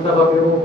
نستغفره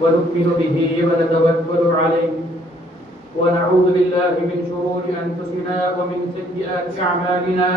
ونؤمن به ونتوكل عليه ونعوذ بالله من شرور أنفسنا ومن سيئات أعمالنا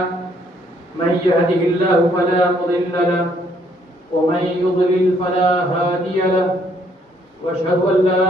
من يهده الله فلا مضل له ومن يضلل فلا هادي له وأشهد أن لا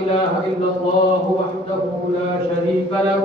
إله إلا الله وحده لا شريك له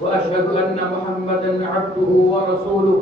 وأشهد أن محمدا عبده ورسوله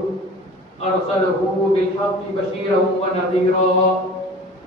أرسله بالحق بشيرا ونذيرا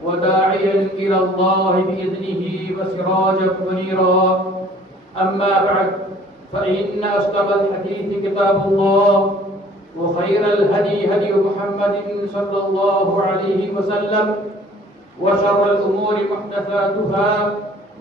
وداعيا إلى الله بإذنه وسراجا منيرا أما بعد فإن أصدق الحديث كتاب الله وخير الهدي هدي محمد صلى الله عليه وسلم وشر الأمور محدثاتها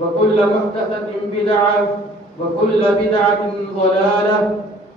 وكل محدثة بدعة وكل بدعة ضلالة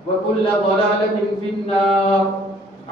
وكل ضلالة في النار.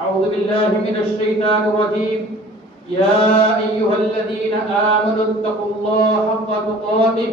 أعوذ بالله من الشيطان الرجيم. يا أيها الذين آمنوا اتقوا الله حق تقاته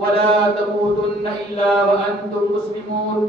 ولا تموتن إلا وأنتم مسلمون.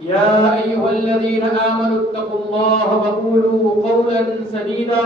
يا أيها الذين آمنوا اتقوا الله وقولوا قولا سديدا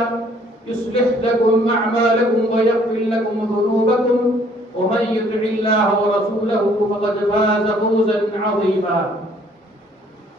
يصلح لكم أعمالكم ويغفر لكم ذنوبكم ومن يطع الله ورسوله فقد فاز فوزا عظيما.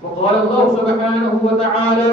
وقال الله سبحانه وتعالى: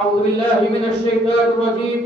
أعوذ بالله من الشيطان الرجيم.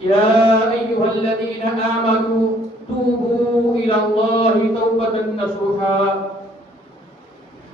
يا أيها الذين آمنوا توبوا إلى الله توبة نصوحا.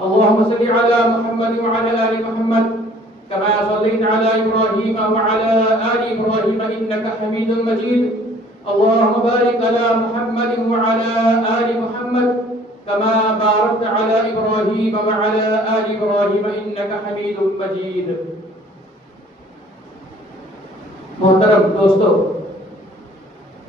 اللهم صل على محمد وعلى آل محمد كما صليت على إبراهيم وعلى آل إبراهيم إنك حميد مجيد. اللهم بارك على محمد وعلى آل محمد كما باركت على إبراهيم وعلى آل إبراهيم إنك حميد مجيد. محترم دوستو،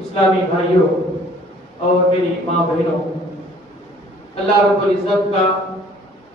اسلامی بھائیوں اور میری ماں بہنوں، اللہ رب العزت کا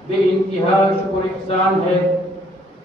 بے انتہا شکر احسان ہے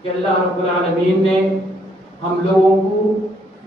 کہ اللہ رب العالمین نے ہم لوگوں کو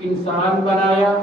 انسان بنایا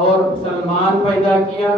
اور مسلمان پیدا کیا،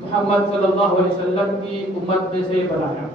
محمد صلی اللہ علیہ وسلم کی امت سے بنایا.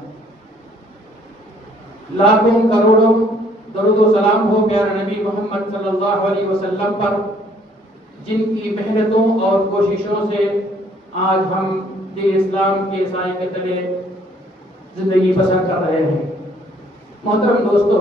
لاکھوں کروڑوں درود و سلام ہو پیارے نبی محمد صلی اللہ علیہ وسلم پر، جن کی محنتوں اور کوششوں سے آج ہم دین اسلام کے سائے کے تلے زندگی بسر کر رہے ہیں. محترم دوستو،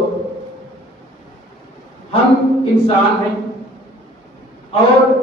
ہم انسان ہیں اور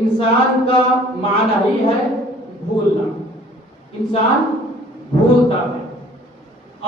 انسان کا معنی ہی ہے بھولنا. انسان بھولتا ہے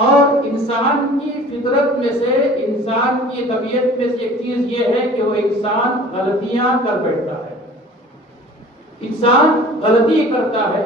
اور انسان کی فطرت میں سے، انسان کی طبیعت میں سے ایک چیز یہ ہے کہ وہ انسان غلطیاں کر بیٹھتا ہے. انسان غلطی کرتا ہے.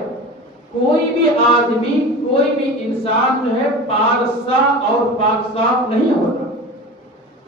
کوئی بھی آدمی، کوئی بھی انسان جو ہے پارسا اور پاک صاف نہیں ہوتا.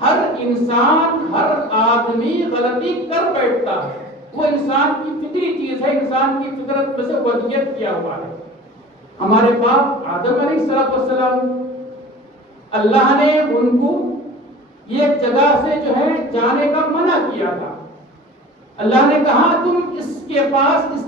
ہر انسان، ہر آدمی غلطی کر بیٹھتا ہے. وہ انسان کی فطری چیز ہے، انسان کی فطرت میں سے ودیت کیا ہوا ہے. ہمارے باپ آدم علیہ السلام، اللہ نے ان کو ایک جگہ سے جو ہے جانے کا منع کیا تھا. اللہ نے کہا تم اس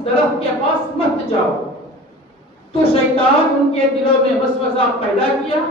درخت کے پاس مت جاؤ. تو شیطان ان کے دلوں میں وسوسہ پیدا کیا،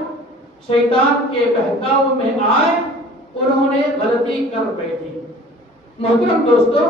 شیطان کے بہکاؤ میں آئے، انہوں نے غلطی کر بیٹھی. محترم دوستو،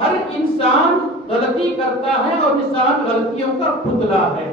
ہر انسان غلطی کرتا ہے اور انسان غلطیوں کا پتلا ہے.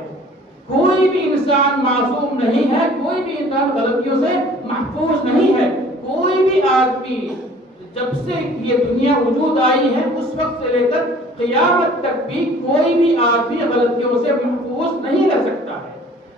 کوئی بھی انسان معصوم نہیں ہے، کوئی بھی انسان غلطیوں سے محفوظ نہیں ہے. کوئی بھی آدمی جب سے یہ دنیا وجود آئی ہے اس وقت سے لے کر قیامت تک بھی کوئی بھی آدمی غلطیوں سے محفوظ نہیں رہ سکتا ہے.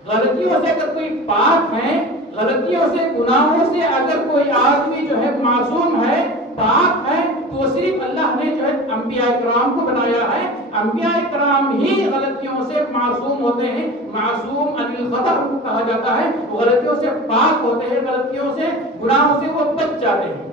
غلطیوں سے اگر کوئی پاک ہے، غلطیوں سے، گناہوں سے اگر کوئی آدمی جو ہے معصوم ہے، پاک ہے، تو صرف اللہ نے جو ہے انبیاء کرام کو بنایا ہے. انبیاء کرام ہی غلطیوں سے معصوم ہوتے ہیں. معصوم عن الخطأ کو کہا جاتا ہے. وہ غلطیوں سے پاک ہوتے ہیں، غلطیوں سے، گناہوں سے وہ بچ جاتے ہیں.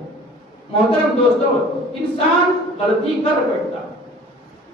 محترم دوستو، انسان غلطی کر بیٹھتا ہے.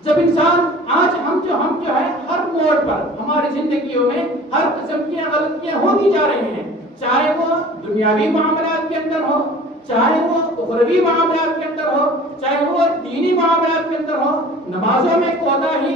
جب انسان آج ہم جو ہے ہر موڑ پر ہماری زندگیوں میں ہر قسم کی غلطیاں ہوتی جا رہی ہیں، چاہے وہ دنیاوی معاملات کے اندر ہو، چاہے وہ اخروی معاملات کے اندر ہو، چاہے وہ دینی معاملات کے اندر ہو. نمازوں میں کوتاہی،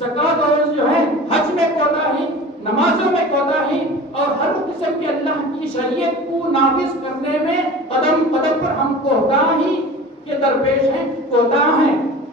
زکوٰۃ اور جو ہے حج میں کوتاہی، نمازوں میں کوتاہی اور ہر قسم کی اللہ کی شریعت کو نافذ کرنے میں قدم قدم پر ہم کوتاہی کے درپیش ہیں، کوتاہ ہیں.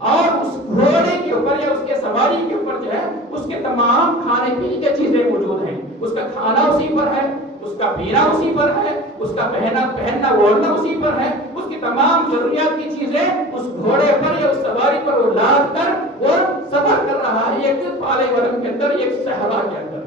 اور اس گھوڑے کے اوپر یا اس کے سواری کے اوپر جو ہے اس کے تمام کھانے پینے کی چیزیں موجود ہیں. اس کا کھانا اسی پر ہے, اس کا پینا اسی پر ہے, اس کا پہننا اوڑھنا اسی پر ہے. اس کی تمام ضروریات کی چیزیں اس گھوڑے پر یا اس سواری پر وہ لاد کر وہ سفر کر رہا ہے ایک پالے ورم کے اندر, ایک صحرا کے اندر.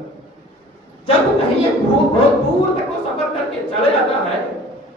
جب کہیں ایک بہت دور تک وہ سفر کر کے چلے جاتا ہے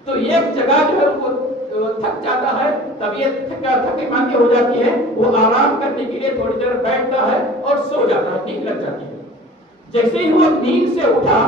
تو ایک جگہ جو ہے وہ تھک جاتا ہے, طبیعت تھکی ماندی ہو جاتی ہے, وہ آرام کرنے کے لیے تھوڑی دیر بیٹھتا ہے اور سو جاتا ہے, نیند لگ جاتی ہے. جیسے ہی وہ نیند سے اٹھا,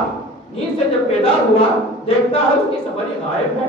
نیند سے جب بیدار ہوا, دیکھتا ہے اس کی سواری غائب ہے,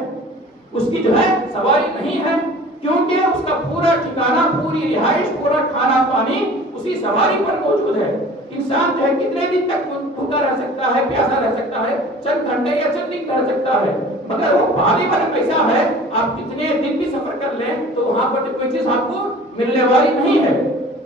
اس کی جو ہے سواری نہیں ہے, کیونکہ اس کا پورا ٹھکانہ, پوری رہائش, پورا کھانا پانی اسی سواری پر موجود ہے. انسان جو ہے کتنے دن تک بھوکا رہ سکتا ہے, پیاسا رہ سکتا ہے, چند گھنٹے یا چند دن رہ سکتا ہے, مگر وہ پانی پر ایسا ہے آپ کتنے دن بھی سفر کر لیں تو وہاں پر کوئی چیز آپ کو ملنے والی نہیں ہے.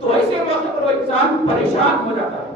تو ایسے موقع پر وہ انسان پریشان ہو جاتا ہے.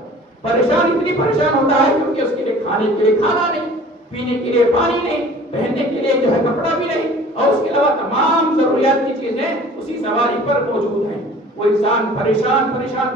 پریشان اتنی پریشان ہوتا ہے کیونکہ اس کے لیے کھانے کے لیے کھانا نہیں, پینے کے لیے پانی نہیں, پہننے کے لیے جو ہے کپڑا بھی نہیں, اور اس کے علاوہ تمام ضروریات کی چیزیں اسی سواری پر موجود ہیں. وہ انسان پریشان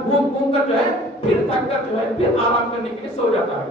گھوم کر جو ہے پھر تھک کر جو ہے پھر آرام کرنے کے لیے سو جاتا ہے.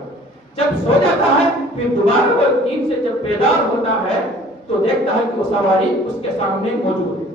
جب سو جاتا ہے پھر دوبارہ وہ نیند سے جب بیدار ہوتا ہے تو دیکھتا ہے کہ وہ سواری اس کے سامنے موجود ہے.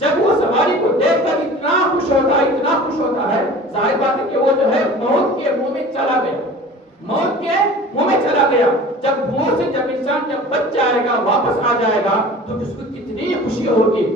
جب وہ سواری کو دیکھ کر اتنا خوش ہوتا ہے, ظاہر بات ہے کہ وہ جو ہے موت کے منہ میں چلا گیا. جب منہ سے جب انسان جب بچ جائے گا, واپس آ جائے گا, تو اس کو کتنی خوشی ہوگی,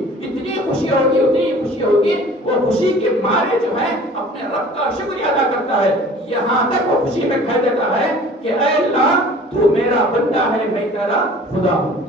وہ خوشی کے مارے جو ہے اپنے رب کا شکریہ ادا کرتا ہے. یہاں تک وہ خوشی میں کہہ دیتا ہے کہ اے اللہ تو میرا بندہ ہے, میں تیرا خدا ہوں.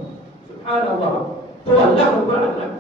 سبحان اللہ. تو اللہ رب العالمین,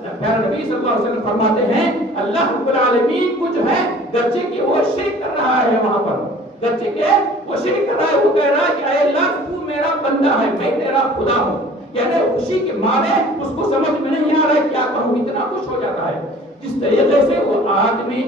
نبی صلی اللہ علیہ وسلم فرماتے ہیں اللہ رب العالمین کو جو ہے گرچہ کہ وہ شرک کر رہا ہے, وہاں پر گرچہ کہ وہ شرک کر رہا ہے, وہ کہہ رہا ہے کہ اے اللہ تو میرا بندہ ہے, میں تیرا خدا ہوں. یعنی خوشی کے مارے اس کو سمجھ میں نہیں آ رہا ہے کیا کہوں, اتنا خوش ہو جاتا ہے. جس طریقے سے وہ آدمی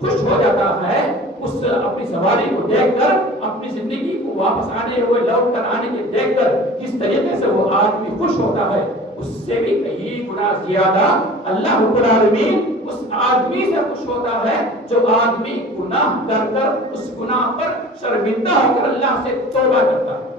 خوش ہو جاتا ہے اس اپنی سواری کو دیکھ کر, اپنی زندگی کو واپس آنے ہوئے لوٹ کر آنے کے دیکھ کر جس طریقے سے وہ آدمی خوش ہوتا ہے, اس سے بھی کئی گنا زیادہ اللہ رب العالمین اس آدمی سے خوش ہوتا ہے جو آدمی گناہ کر کر اس گناہ پر شرمندہ ہو کر اللہ سے توبہ کرتا ہے.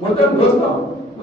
محترم دوستوں,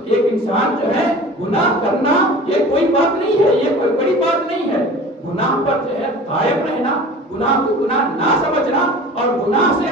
ایک انسان جو ہے گناہ کرنا یہ کوئی بات نہیں ہے, یہ کوئی بڑی بات نہیں ہے. گناہ پر جو ہے قائم رہنا, گناہ کو گناہ نہ سمجھنا, اور گناہ سے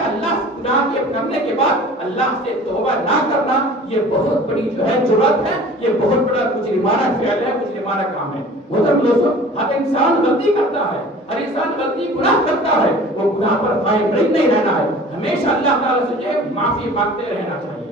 گناہ کے کرنے کے بعد اللہ سے توبہ نہ کرنا, یہ بہت بڑی جو ہے جرأت ہے, یہ بہت بڑا مجرمانہ فعل ہے, مجرمانہ کام ہے. محترم دوستو, ہر انسان غلطی کرتا ہے, ہر انسان غلطی گناہ کرتا ہے, وہ گناہ پر قائم نہیں رہنا ہے, ہمیشہ اللہ تعالیٰ سے جو ہے معافی مانگتے رہنا چاہیے.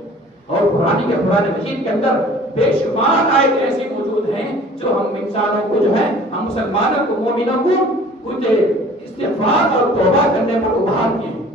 اور قرآن مجید کے اندر بے شمار آیت ایسی موجود ہیں جو ہم انسانوں کو جو ہے, ہم مسلمانوں کو, مومنوں کو کچھ استغفار اور توبہ کرنے پر ابھار کیے ہیں.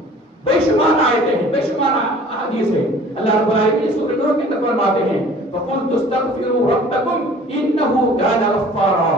بے شمار آیتیں ہیں, بے شمار احادیث ہیں. اللہ رب العالمین سورۃ نور کے اندر فرماتے ہیں فَقُلْتُ اسْتَغْفِرُوا رَبَّكُمْ إِنَّهُ كَانَ غَفَّارًا.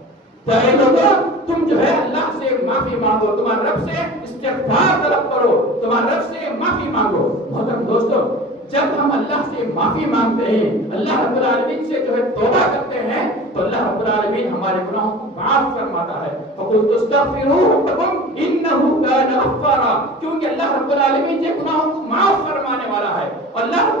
تو اے لوگوں, تم جو ہے اللہ سے معافی مانگو, تمہارے رب سے استغفار طلب کرو, تمہارے رب سے معافی مانگو. محترم دوستو, جب ہم اللہ سے معافی مانگتے ہیں, اللہ رب العالمین سے جو ہے توبہ کرتے ہیں, تو اللہ رب العالمین ہمارے گناہوں کو معاف فرماتا ہے. فَقُلْتُ اسْتَغْفِرُوا رَبَّكُمْ إِنَّهُ كَانَ غَفَّارًا. کیونکہ اللہ رب العالمین جو گناہوں کو معاف فرمانے والا ہے. اللہ رب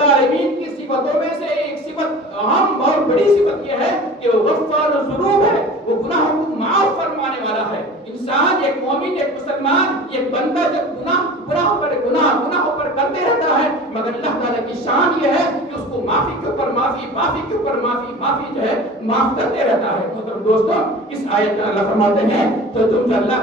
العالمین کی صفتوں میں سے ایک صفت, اہم اور بڑی صفت یہ ہے کہ وہ غفار الذنوب ہے, وہ گناہوں کو معاف فرمانے والا ہے. انسان, ایک مومن, ایک مسلمان, ایک بندہ جب گناہوں پر کرتے رہتا ہے, مگر اللہ تعالیٰ کی شان یہ ہے کہ اس کو معافی کے اوپر معافی جو ہے معاف کرتے رہتا ہے. محترم دوستوں, اس آیت میں اللہ فرماتے ہیں تو تم جو اللہ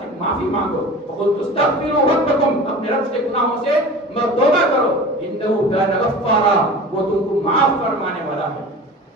سے معافی مانگو, فَقُلْتُ اسْتَغْفِرُوا رَبَّكُمْ, اپنے رب سے گناہوں سے توبہ کرو, إِنَّهُ كَانَ غَفَّارًا, وہ تم کو معاف فرمانے والا ہے.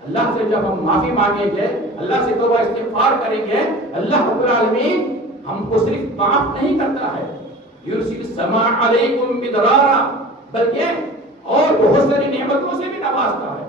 اللہ سے جب ہم معافی مانگیں گے, اللہ سے توبہ استغفار کریں گے, اللہ رب العالمین ہم کو صرف معاف نہیں کرتا ہے, یُرْسِلِ السَّمَاءَ عَلَيْكُمْ مِدْرَارًا, بلکہ اور بہت ساری نعمتوں سے بھی نوازتا ہے.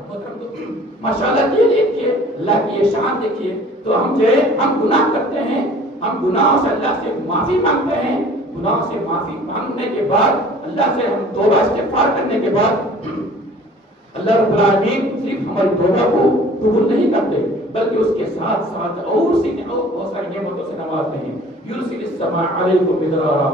ماشاءاللہ, یہ دیکھیے اللہ کی یہ شان دیکھیے. تو ہم گناہ کرتے ہیں, ہم گناہوں سے اللہ سے معافی مانگتے ہیں, گناہوں سے معافی مانگنے کے بعد اللہ سے ہم توبہ استغفار کرنے کے بعد اللہ رب العالمین صرف ہماری توبہ کو قبول نہیں کرتے بلکہ اس کے ساتھ ساتھ اور بہت ساری نعمتوں سے نوازتے ہیں. یرسل السماء علیکم مدرارا،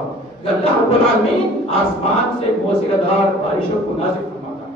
اللہ رب العالمین آسمان سے موسیقی دار بارشوں کو نازل فرماتا ہے.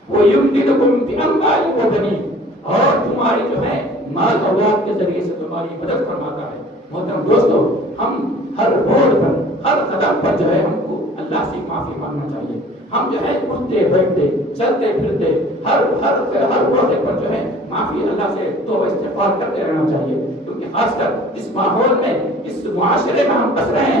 وَيُمْدِدُكُمْ بِأَمْوَالٍ وَبَنِينَ، اور تمہاری جو ہے مال اولاد کے ذریعے سے تمہاری مدد فرماتا ہے. محترم دوستو، ہم ہر روڈ پر ہر قدم پر جو ہے ہم کو اللہ سے معافی مانگنا چاہیے. ہم جو ہے اٹھتے بیٹھتے چلتے پھرتے ہر موقع پر جو ہے معافی اللہ سے توبہ استغفار کرتے رہنا چاہیے. کیونکہ خاص کر اس ماحول میں اس معاشرے میں ہم بس رہے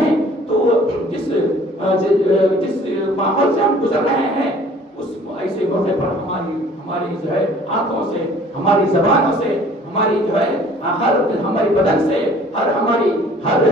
ہیں تو جس ماحول سے ہم گزر رہے ہیں اس ایسے موقع پر ہماری جو ہے آنکھوں سے، ہماری زبانوں سے، ہماری جو ہے ہماری بدن سے، ہماری ہر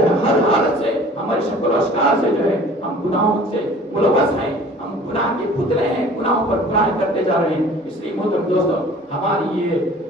حالت سے، ہماری شکل و اشکال سے جو ہے ہم گناہوں سے ملوث ہیں. ہم گناہ کے پتلے ہیں، گناہوں پر گناہ کرتے جا رہے ہیں. اس لیے محترم دوستو، ہماری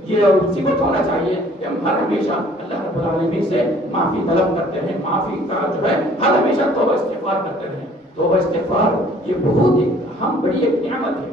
یہ صفت ہونا چاہیے کہ ہم ہر ہمیشہ اللہ رب العالمین سے معافی طلب کرتے ہیں. معافی کا جو ہے ہر ہمیشہ توبہ استغفار کرتے رہیں. توبہ استغفار یہ بہت ایک اہم بڑی ایک نعمت ہے.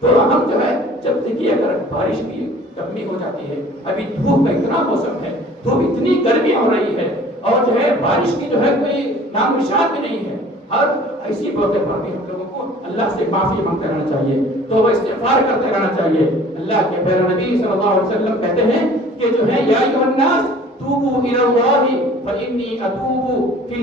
تو ہم جو ہے جب دیکھیے اگر بارش کی کمی ہو جاتی ہے، ابھی دھوپ کا اتنا موسم ہے، دھوپ اتنی گرمی ہو رہی ہے اور جو ہے بارش کی جو ہے کوئی نام نشان بھی نہیں ہے، ہر ایسی موقع پر بھی ہم لوگوں کو اللہ سے معافی مانگتے رہنا چاہیے، توبہ استغفار کرتے رہنا چاہیے. اللہ کے پیارے نبی صلی اللہ علیہ وسلم کہتے ہیں کہ جو ہے یا ایھا الناس توبوا الی اللہ فانی اتوب فی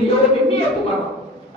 الیوم 100 مرہ.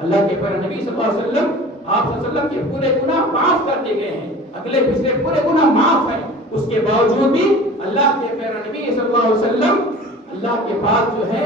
اللہ کے پیارے نبی صلی اللہ علیہ وسلم، آپ صلی اللہ علیہ وسلم کے پورے گناہ معاف کر دیے گئے ہیں، اگلے پچھلے پورے گناہ معاف ہیں. اس کے باوجود بھی اللہ کے پیارے نبی صلی اللہ علیہ وسلم اللہ کے پاس جو ہے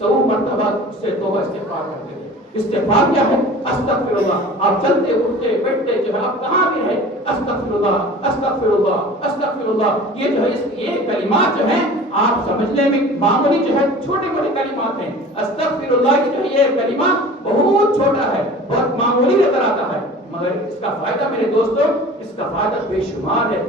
100 مرتبہ سے توبہ استغفار کرتے تھے. استغفار کیا ہے؟ استغفر اللہ. آپ چلتے اٹھتے بیٹھتے جو ہے آپ کہاں بھی ہے استغفر اللہ استغفر اللہ استغفر اللہ. یہ جو ہے یہ کلمات جو ہیں آپ سمجھنے میں معمولی جو ہے چھوٹے بڑے کلمات ہیں. استغفر اللہ کی جو ہے یہ کلمہ بہت چھوٹا ہے، بہت معمولی نظر آتا ہے، مگر اس کا فائدہ میرے دوستوں، اس کا فائدہ بے شمار ہے.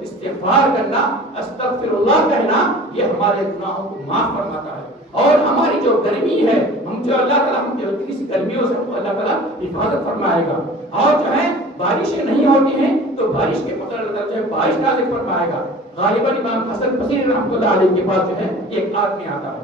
استغفار کرنا، استغفر اللہ کہنا، یہ ہمارے گناہوں کو معاف فرماتا ہے. اور ہماری جو گرمی ہے، ہم جو اللہ تعالیٰ ہم جو اس گرمیوں سے اللہ تعالیٰ حفاظت فرمائے گا. اور جو ہے بارشیں نہیں ہوتی ہیں تو بارش کے بدلے اللہ جو ہے بارش نازل فرمائے گا. غالباً امام حسن بصری رحمۃ اللہ علیہ کے پاس جو ہے ایک آدمی آتا ہے.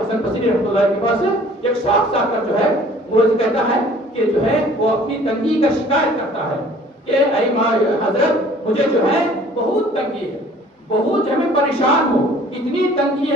حسن بصری رحمۃ اللہ کے پاس ایک شخص آ کر جو ہے وہ کہتا ہے کہ جو ہے وہ اپنی تنگی کا شکایت کرتا ہے کہ اے حضرت مجھے جو ہے بہت تنگی ہے، بہت جو میں پریشان ہوں، اتنی تنگی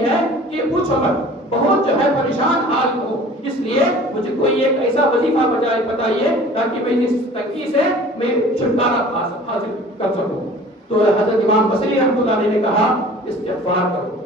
ہے کہ پوچھو مت، بہت جو ہے پریشان حال ہوں. اس لیے مجھے کوئی ایک ایسا وظیفہ بتائیے تاکہ میں اس تنگی سے میں چھٹکارا حاصل کر سکوں. تو حضرت امام بصری رحمۃ اللہ علیہ نے کہا استغفار کرو،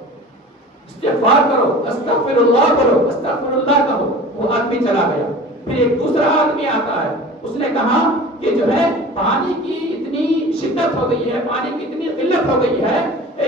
استغفار کرو، استغفر اللہ کرو، استغفر اللہ کہو. وہ آدمی چلا گیا. پھر ایک دوسرا آدمی آتا ہے، اس نے کہا کہ جو ہے پانی کی اتنی شدت ہو گئی ہے، پانی کی اتنی قلت ہو گئی ہے،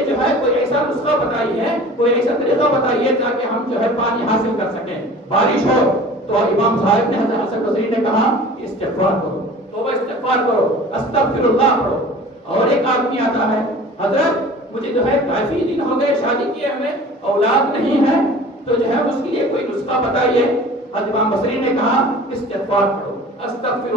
جو ہے کوئی ایسا نسخہ بتائیے، کوئی ایسا طریقہ بتائیے تاکہ ہم جو ہے پانی حاصل کر سکیں، بارش ہو. تو امام صاحب نے حضرت حسن بصری نے کہا استغفار کرو، توبہ استغفار کرو، استغفر اللہ پڑھو. اور ایک آدمی آتا ہے، حضرت مجھے جو ہے کافی دن ہو گئے شادی کیے ہوئے، اولاد نہیں ہے، تو جو ہے اس کے لیے کوئی نسخہ بتائیے. حضرت امام بصری نے کہا استغفار پڑھو، استغفر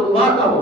اللہ کہو.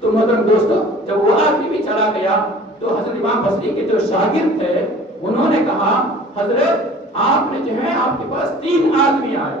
تو محترم دوستو، جب وہ آدمی بھی چلا گیا تو حضرت امام بصری کے جو شاگرد تھے انہوں نے کہا حضرت آپ نے جو ہے آپ کے پاس 3 آدمی آئے،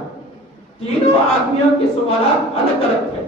تینوں آدمیوں کے سوالات الگ الگ تھے.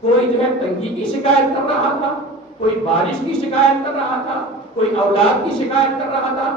کوئی جو ہے تنگی کی شکایت کر رہا تھا، کوئی بارش کی شکایت کر رہا تھا، کوئی اولاد کی شکایت کر رہا تھا.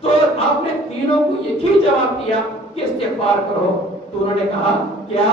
تو آپ نے تینوں کو ایک ہی جواب دیا کہ استغفار کرو. تو انہوں نے کہا کیا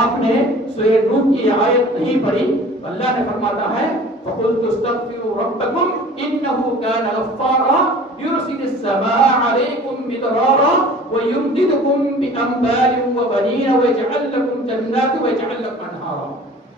آپ نے سورہ نوح کی آیت نہیں پڑھی؟ اللہ نے فرماتا ہے فَقُلْتُ اسْتَغْفِرُوا رَبَّكُمْ إِنَّهُ كَانَ غَفَّارًا يُرْسِلِ السَّمَاءَ عَلَيْكُمْ مِدْرَارًا وَيُمْدِدْكُمْ بِأَمْوَالٍ وَبَنِينَ وَيَجْعَلْ لَكُمْ جَنَّاتٍ وَيَجْعَلْ لَكُمْ أَنْهَارًا.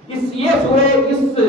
اس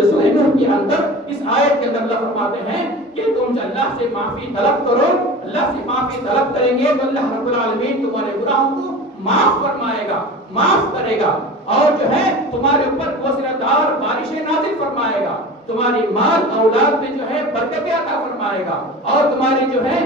سورہ نوح کے اندر اس آیت کے اندر اللہ فرماتے ہیں کہ تم اللہ سے معافی طلب کرو، اللہ سے معافی طلب کریں گے تو اللہ رب العالمین تمہارے گناہوں کو معاف فرمائے گا، معاف کرے گا، اور جو ہے تمہارے اوپر موسیقار بارشیں نازل فرمائے گا، تمہاری مال اولاد میں جو ہے برکتیں عطا فرمائے گا، اور تمہاری جو ہے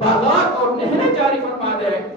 باغات اور نہریں جاری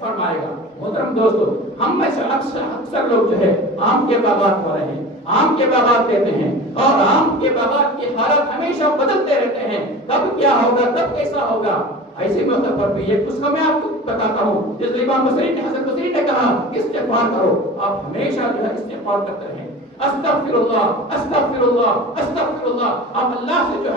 فرمائے گا۔ محترم دوستو، ہم میں سے اکثر لوگ جو ہے آم کے باغات والے ہیں، آم کے باغات لیتے ہیں، اور آم کے باغات کی حالت ہمیشہ بدلتے رہتے ہیں، کب کیا ہوگا، کب کیسا ہوگا۔ ایسے موقع پر بھی ایک قصہ میں آپ کو بتاتا ہوں، جس امام بصری نے، حسن بصری نے کہا کہ استغفار کرو، آپ ہمیشہ جو ہے استغفار کرتے رہیں، استغفر اللہ استغفر اللہ استغفر اللہ، آپ اللہ سے جو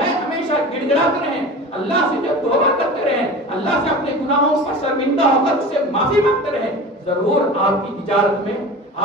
ہے ہمیشہ گڑ گڑاتے رہیں، اللہ سے جو توبہ کرتے رہیں، اللہ سے اپنے گناہوں پر شرمندہ ہو کر اس سے معافی مانگتے رہیں، ضرور آپ کی تجارت میں،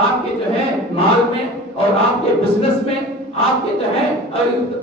آپ کے جو ہے مال میں، اور آپ کے بزنس میں، آپ کے جو ہے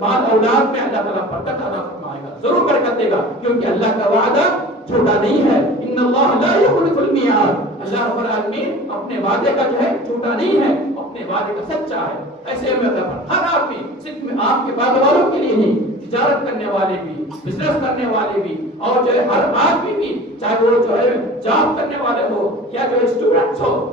مال اولاد میں اللہ تعالیٰ برکت عطا فرمائے گا، ضرور برکت دے گا، کیونکہ اللہ کا وعدہ چھوٹا نہیں ہے۔ ان اللہ لا یخلف المیعاد، اللہ رب العالمین اپنے وعدے کا جو ہے چھوٹا نہیں ہے، اپنے وعدے کا سچا ہے۔ ایسے میں ہر آدمی، صرف میں آپ کے باغ والوں کے لیے نہیں، تجارت کرنے والے بھی، بزنس کرنے والے بھی، اور جو ہے ہر آدمی بھی، چاہے وہ جو ہے جاب کرنے والے ہو یا جو اسٹوڈنٹس ہو،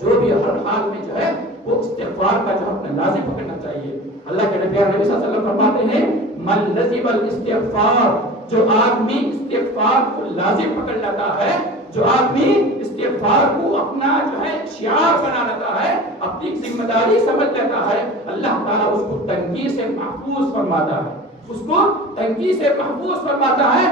جو بھی ہر حال میں جو ہے وہ استغفار کا جو اپنے لازم پکڑنا چاہیے۔ اللہ کے نبی صلی اللہ علیہ وسلم فرماتے ہیں من لزم الاستغفار، جو آدمی استغفار کو لازم پکڑ لیتا ہے، جو آدمی استغفار کو اپنا جو ہے شعار بنا لیتا ہے، اپنی ذمہ داری سمجھ لیتا ہے، اللہ تعالیٰ اس کو تنگی سے محفوظ فرماتا ہے، اس کو تنگی سے محفوظ فرماتا ہے،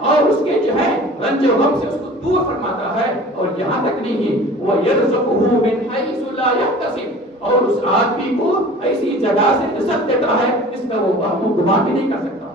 اور اس کے جو ہے رنج و غم سے اس کو دور فرماتا ہے، اور یہاں تک نہیں، وَيَرْزُقُهُ مِنْ حَيْثُ لَا يَحْتَسِبُ، اور اس آدمی کو ایسی جگہ سے رزق دیتا ہے جس کا وہ گمان بھی نہیں کر سکتا۔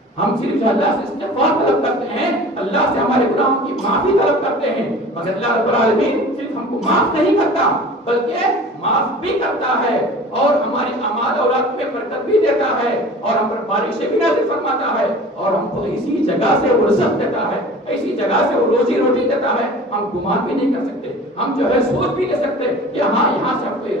ہم صرف اللہ سے استغفار طلب کرتے ہیں، اللہ سے ہمارے گناہوں کی معافی طلب کرتے ہیں، مگر اللہ رب العالمین صرف ہم کو معاف نہیں کرتا بلکہ معاف بھی کرتا ہے، اور ہماری اعمال اولاد میں برکت بھی دیتا ہے، اور ہم پر بارشیں بھی نازل فرماتا ہے، اور ہم کو ایسی جگہ سے وہ رزق دیتا ہے، ایسی جگہ سے وہ روزی روٹی دیتا ہے، ہم گمان بھی نہیں کر سکتے، ہم جو ہے سوچ بھی نہیں سکتے کہ ہاں یہاں سے ہم کو یہ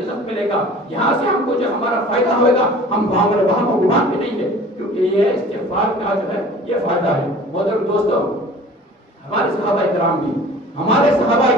رزق ملے گا، یہاں سے ہم کو جو ہمارا فائدہ ہوئے گا، ہم وہاں کو گمان بھی نہیں ہے، کیونکہ یہ استغفار کا جو ہے یہ فائدہ ہے۔ محترم دوستو، ہمارے صحابہ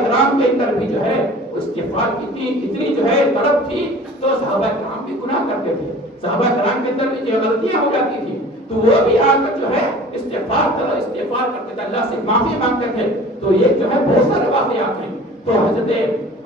کرام کے اندر بھی جو ہے استغفار کی اتنی جو ہے طلب تھی، تو صحابہ کرام بھی گناہ کرتے تھے، صحابہ کرام کے اندر بھی جو غلطیاں ہو جاتی تھی، تو وہ بھی آ کر جو ہے استغفار کرتے تھے، اللہ سے معافی مانگتے تھے۔ تو یہ جو ہے بہت سارے واقعات ہیں۔ تو حضرت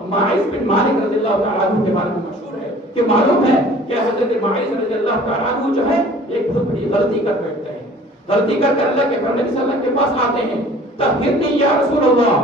ماعز بن مالک رضی اللہ تعالیٰ عنہ کے بارے میں مشہور ہے کہ معلوم ہے کہ حضرت ماعز رضی اللہ تعالیٰ عنہ جو ہے ایک بہت بڑی غلطی کر بیٹھتے ہیں، غلطی کر اللہ کے نبی صلی اللہ علیہ وسلم کے پاس آتے ہیں، طہرنی یا رسول اللہ،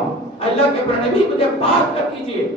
اللہ کے نبی مجھے پاک کر دیجئے،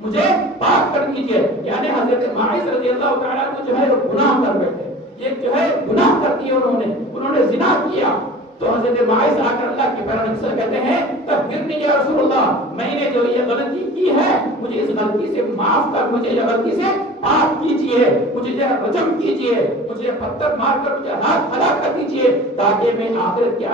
مجھے پاک کر دیجئے۔ یعنی حضرت ماعز رضی اللہ تعالیٰ عنہ جو ہے گناہ کر بیٹھے، یہ جو ہے گناہ کر دیے انہوں نے زنا کیا۔ تو حضرت ماعز آ کر اللہ کے پیارے نبی سے کہتے ہیں طہرنی یا رسول اللہ، میں نے جو یہ غلطی کی ہے مجھے اس غلطی سے معاف کر، مجھے یہ غلطی سے پاک کیجئے، مجھے یہ رجم کیجئے، مجھے پتھر مار کر مجھے ہلاک کر دیجئے، تاکہ میں آخرت کے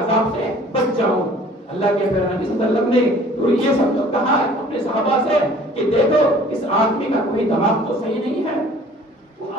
عذاب سے بچ جاؤں۔ اللہ کے پیارے نبی صلی اللہ علیہ وسلم نے یہ سب کہا اپنے صحابہ سے کہ دیکھو اس آدمی کا کوئی دماغ تو صحیح نہیں ہے۔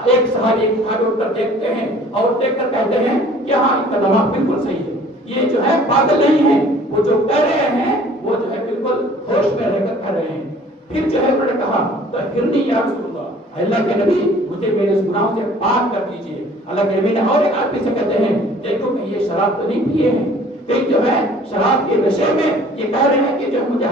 ایک صحابی کھڑے اٹھ کر دیکھتے ہیں اور دیکھ کر کہتے ہیں کہ ہاں ان کا دماغ بالکل صحیح ہے، یہ جو ہے پاگل نہیں ہے، وہ جو کہہ رہے ہیں وہ جو ہے بالکل ہوش میں رہ کر کہہ رہے ہیں۔ پھر جو ہے انہوں نے کہا طہرنی یا رسول اللہ، اللہ کے نبی مجھے میرے اس گناہوں سے پاک کر دیجئے۔ اللہ کے نبی نے اور ایک آدمی سے کہتے ہیں دیکھو کہ یہ شراب تو نہیں پیے ہیں، کہیں جو ہے شراب کے نشے میں یہ کہہ رہے ہیں کہ جو مجھے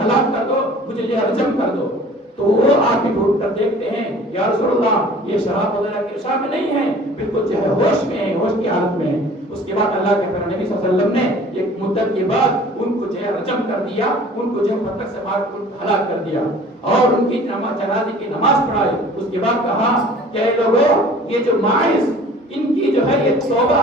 ہلاک کر دو، مجھے یہ رجم کر دو۔ تو وہ آدمی ڈھونڈ کر دیکھتے ہیں یا رسول اللہ یہ شراب وغیرہ کے نشہ میں نہیں ہے، بالکل جو ہے ہوش میں ہے، ہوش کی حالت میں ہے۔ اس کے بعد اللہ کے پیارے نبی صلی اللہ علیہ وسلم نے ایک مدت کے بعد ان کو جو ہے رجم کر دیا، ان کو جو ہے پتھر سے مار کر ہلاک کر دیا، اور ان کی جنازے کی نماز پڑھائی۔ اس کے بعد کہا کہ اے لوگوں، یہ جو ماعز ان کی جو ہے یہ توبہ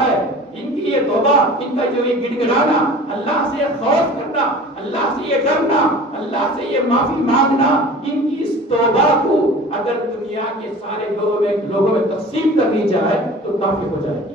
ہے، ان کی یہ توبہ، ان کا جو یہ گڑ گڑانا، اللہ سے خوف کرنا، اللہ سے یہ ڈرنا، اللہ سے یہ معافی مانگنا، ان کی اس توبہ کو اگر دنیا کے سارے لوگوں میں تقسیم کر دی جائے تو کافی ہو جائے گی۔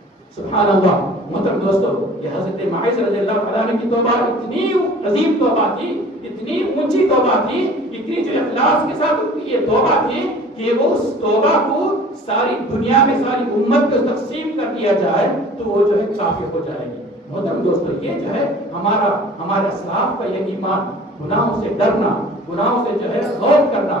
سبحان اللہ۔ محترم دوستو، یہ حضرت ماعز رضی اللہ عنہ کی توبہ اتنی عظیم توبہ تھی، اتنی اونچی توبہ تھی، اتنی جو اخلاص کے ساتھ ان کی یہ توبہ تھی کہ وہ اس توبہ کو ساری دنیا میں ساری امت کو تقسیم کر دیا جائے تو وہ جو ہے کافی ہو جائے گی۔ محترم دوستو، یہ جو ہے ہمارے اسلاف کا یہ ایمان، گناہوں سے ڈرنا، گناہوں سے جو ہے خوف کرنا،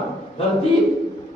غلطی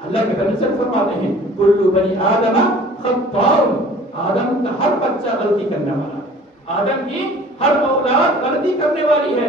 اللہ کے پیغمبر فرماتے ہیں کل بنی آدم خطاء، آدم کا ہر بچہ غلطی کرنے والا ہے، آدم کی ہر اولاد غلطی کرنے والی ہے،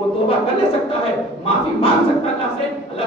وہ توبہ کر لے سکتا ہے، معافی مانگ سکتا ہے اللہ سے، اللہ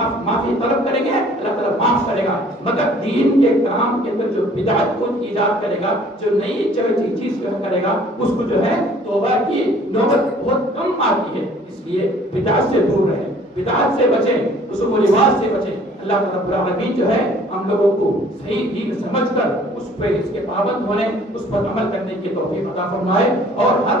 معافی طلب کریں گے اللہ تعالیٰ معاف کرے گا۔ مگر دین کے کام کے اندر جو بدعت کو ایجاد کرے گا، جو نئی چیز کرے گا، اس کو جو ہے توبہ کی نوبت بہت کم آتی ہے۔ اس لیے بدعت سے دور رہیں، بدعت سے بچیں، رسوم و رواج سے بچیں۔ اللہ رب العالمین جو ہے ہم لوگوں کو صحیح دین سمجھ کر اس پہ اس کے پابند ہونے، اس پر عمل کرنے کی توفیق عطا فرمائے، اور ہر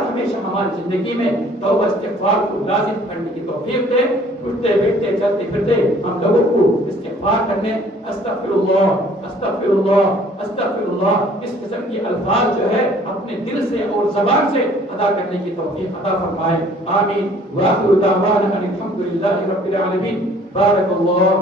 ہمیشہ ہماری زندگی میں توبہ استغفار کو لازم کرنے کی توفیق دے۔ اٹھتے بیٹھتے چلتے پھرتے ہم لوگوں کو استغفار کرنے، استغفر اللہ استغفر اللہ استغفر اللہ، اس قسم کی الفاظ جو ہے اپنے دل سے اور زبان سے ادا کرنے کی توفیق عطا فرمائے، آمین۔ وآخر دعوانا ان الحمد للہ رب العالمین۔ بارك الله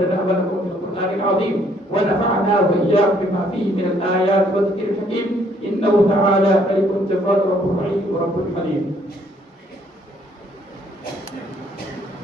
لنا ولكم في القرآن العظيم، ونفعنا وإياكم بما فيه من الآيات والذكر الحكيم، إنه تعالى ملك جبار رب رحيم ورب حليم۔